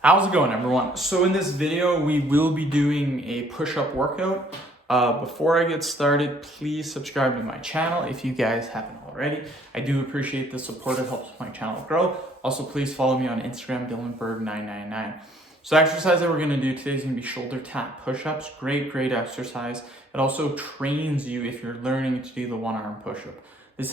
How's it going, everyone? So in this video, we will be doing a push-up workout. Before I get started, please subscribe to my channel if you guys haven't already. I do appreciate the support. It helps my channel grow. Also, please follow me on Instagram, DylanBerg999. So the exercise that we're going to do today is going to be shoulder tap push-ups. Great exercise. It also trains you if you're learning to do the one-arm push-up. This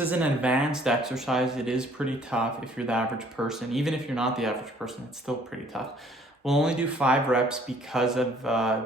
is an advanced exercise. It is pretty tough if you're the average person. Even if you're not the average person, it's still pretty tough. We'll only do 5 reps because of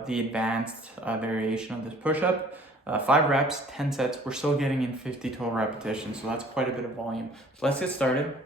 the advanced variation of this push-up. 5 reps, 10 sets. We're still getting in 50 total repetitions, so that's quite a bit of volume. So let's get started.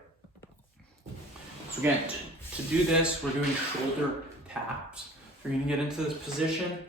So again, to do this, we're doing shoulder taps. We're gonna get into this position.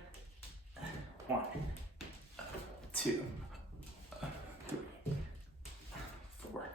1, 2, 3, 4,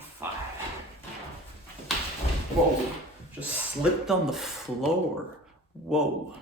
5. Whoa, just slipped on the floor. Whoa.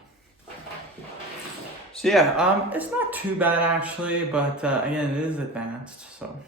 So yeah, it's not too bad actually, but again, it is advanced, so.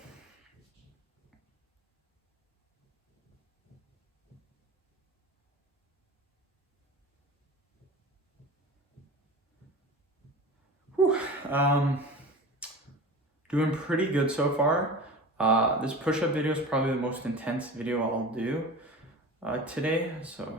Whew. Doing pretty good so far. This push-up video is probably the most intense video I'll do today, so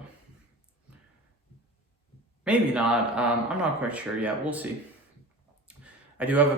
maybe not. I'm not quite sure yet. We'll see. I do have a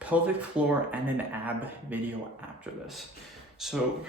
pelvic floor and an ab video after this, so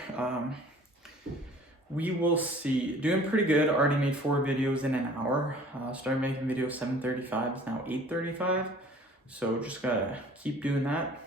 we will see. Doing pretty good. Already made 4 videos in an hour. Started making videos 7:35. It's now 8:35. So just gotta keep doing that.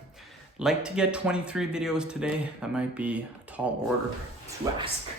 Like to get 23 videos today. That might be a tall order to ask.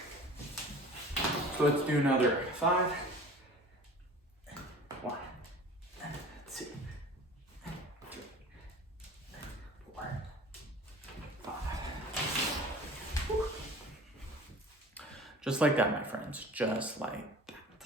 So let's do another 5. 1, 2, 3, 4, 5. Whew. Just like that, my friends. Just like that.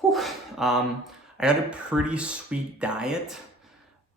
Whew. I got a pretty sweet diet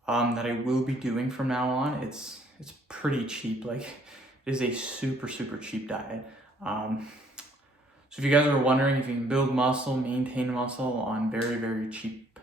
that I will be doing from now on. It's pretty cheap. Like, it is a super cheap diet. So if you guys are wondering if you can build muscle, maintain muscle on very cheap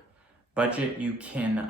budget, you can.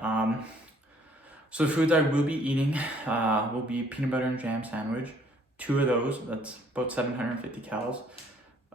So the foods I will be eating will be peanut butter and jam sandwich. 2 of those, that's about 750 calories.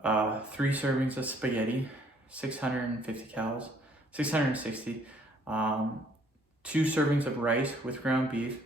3 servings of spaghetti, 650 calories, 660. 2 servings of rice with ground beef,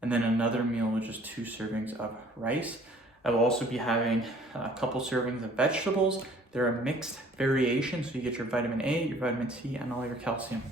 and then another meal with just 2 servings of rice. I will also be having a couple servings of vegetables. They're a mixed variation, so you get your vitamin A, your vitamin C, and all your calcium.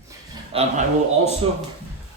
I will also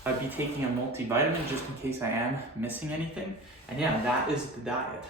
be taking a multivitamin just in case I am missing anything. And yeah, that is the diet.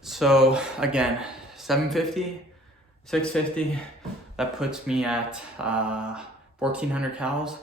So again, 750, 650, that puts me at 1,400 calories.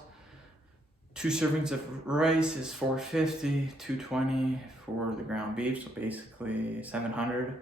2 servings of rice is 450, 220 for the ground beef, so basically 700.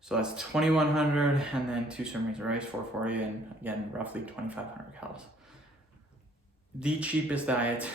So that's 2,100, and then 2 servings of rice, 440, and again, roughly 2,500 calories. The cheapest diet,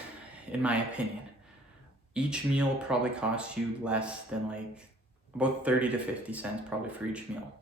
in my opinion. Each meal probably costs you less than like about 30 to 50 cents probably for each meal.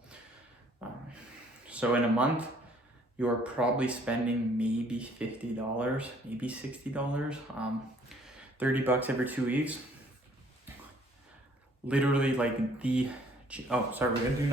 So in a month, you're probably spending maybe $50, maybe $60, $30 every 2 weeks. Literally like oh, sorry, we're gonna do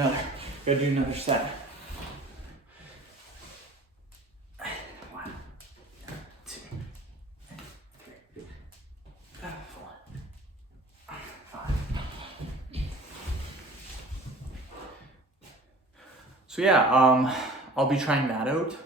another set. 1, 2, 3, 4, 5. So yeah, I'll be trying that out.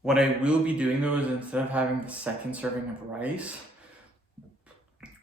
What I will be doing though is instead of having the 2nd serving of rice,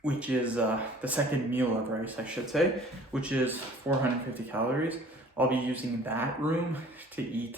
which is the 2nd meal of rice, I should say, which is 450 calories, I'll be using that room to eat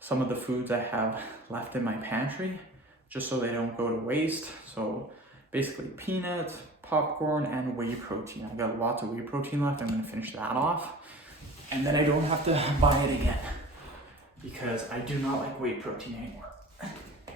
some of the foods I have left in my pantry, just so they don't go to waste. So basically peanuts, popcorn, and whey protein. I got lots of whey protein left. I'm gonna finish that off, and then I don't have to buy it again. because I do not like whey protein anymore.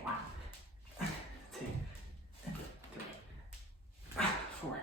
1, 2, 3, 4,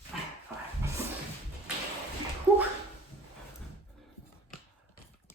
5. Whew.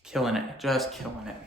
Killing it, just killing it.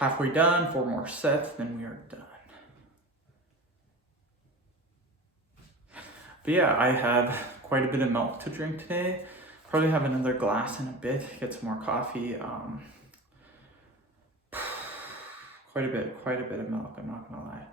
Halfway done, 4 more sets, then we are done. But yeah, I have quite a bit of milk to drink today. Probably have another glass in a bit, get some more coffee. Quite a bit of milk, I'm not gonna lie.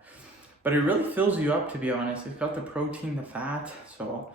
But it really fills you up, to be honest. It's got the protein, the fat, so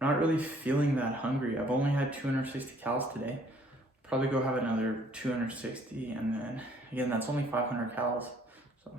I'm not really feeling that hungry. I've only had 260 calories today. Probably go have another 260, and then again, that's only 500 calories. So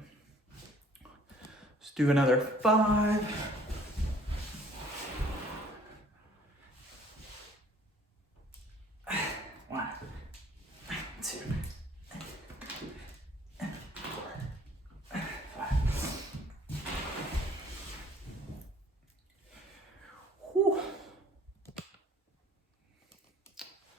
let's do another 5.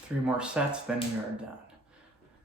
Three more sets, then we are done.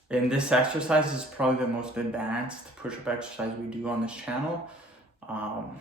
And this exercise is probably the most advanced push-up exercise we do on this channel. So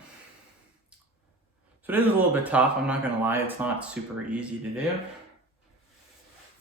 it is a little bit tough, I'm not gonna lie, it's not super easy to do.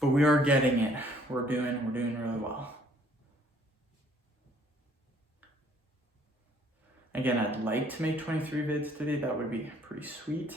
But we are getting it. We're doing really well. Again, I'd like to make 23 vids today, that would be pretty sweet.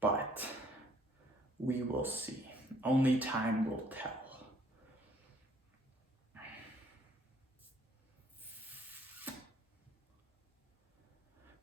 But we will see. Only time will tell.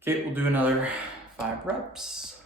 Okay, we'll do another 5 reps.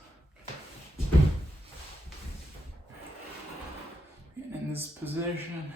And in this position.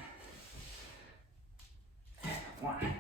1,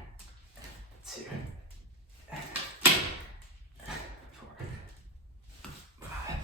2, 4, 5.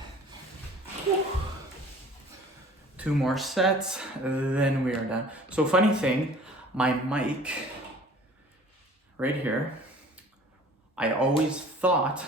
2 more sets, then we are done. So funny thing, my mic right here, I always thought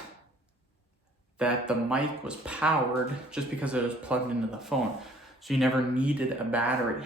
that the mic was powered just because it was plugged into the phone. So you never needed a battery.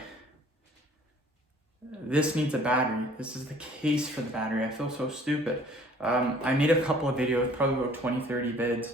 This needs a battery. This is the case for the battery. I feel so stupid. I made a couple of videos, probably about 20, 30 vids,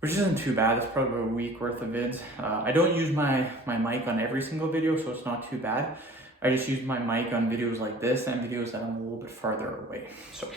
which isn't too bad. It's probably a week worth of vids. I don't use my mic on every single video, so it's not too bad. I just use my mic on videos like this and videos that I'm a little bit farther away. So,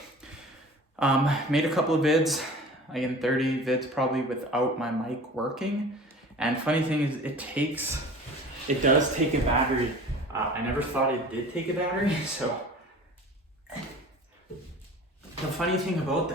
made a couple of vids, again, 30 vids probably without my mic working. And funny thing is, it does take a battery. I never thought it did take a battery, so. The funny thing about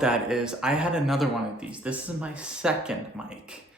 that, is I had another one of these. This is my second mic.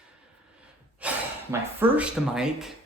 My first mic,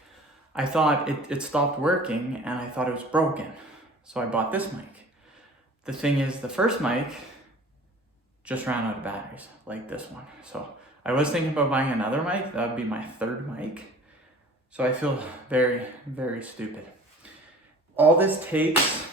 I thought it stopped working and I thought it was broken. So I bought this mic. The thing is, the first mic just ran out of batteries, like this one. So I was thinking about buying another mic. That would be my third mic. So I feel very, very stupid. All this takes.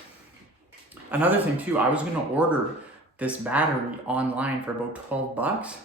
Another thing too, I was gonna order this battery online for about 12 bucks.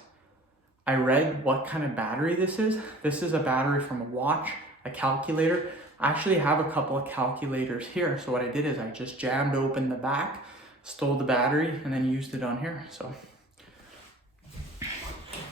I read what kind of battery this is. This is a battery from a watch, a calculator. I actually have a couple of calculators here. So what I did is I just jammed open the back, stole the battery, and then used it on here, so.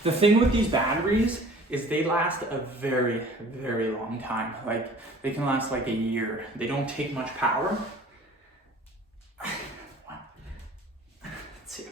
The thing with these batteries is they last a very, very long time. Like, they can last like a year. They don't take much power. 1, 2,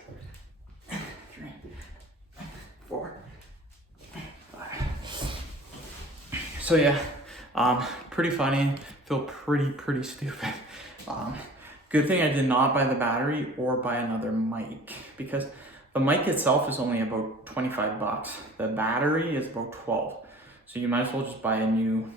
3, 4, 5. So yeah, pretty funny. Feel pretty stupid. Good thing I did not buy the battery or buy another mic, because the mic itself is only about 25 bucks. The battery is about 12. So you might as well just buy a new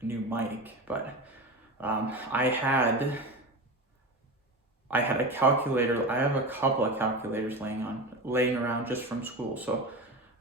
mic. But I had a calculator. I have a couple of calculators laying around just from school. So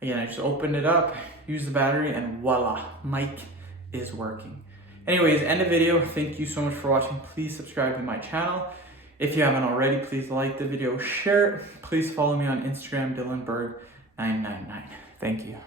again, I just opened it up, used the battery, and voila, mic is working. Anyways, end of video. Thank you so much for watching. Please subscribe to my channel. If you haven't already, please like the video, share it. Please follow me on Instagram, DylanBerg999. Thank you.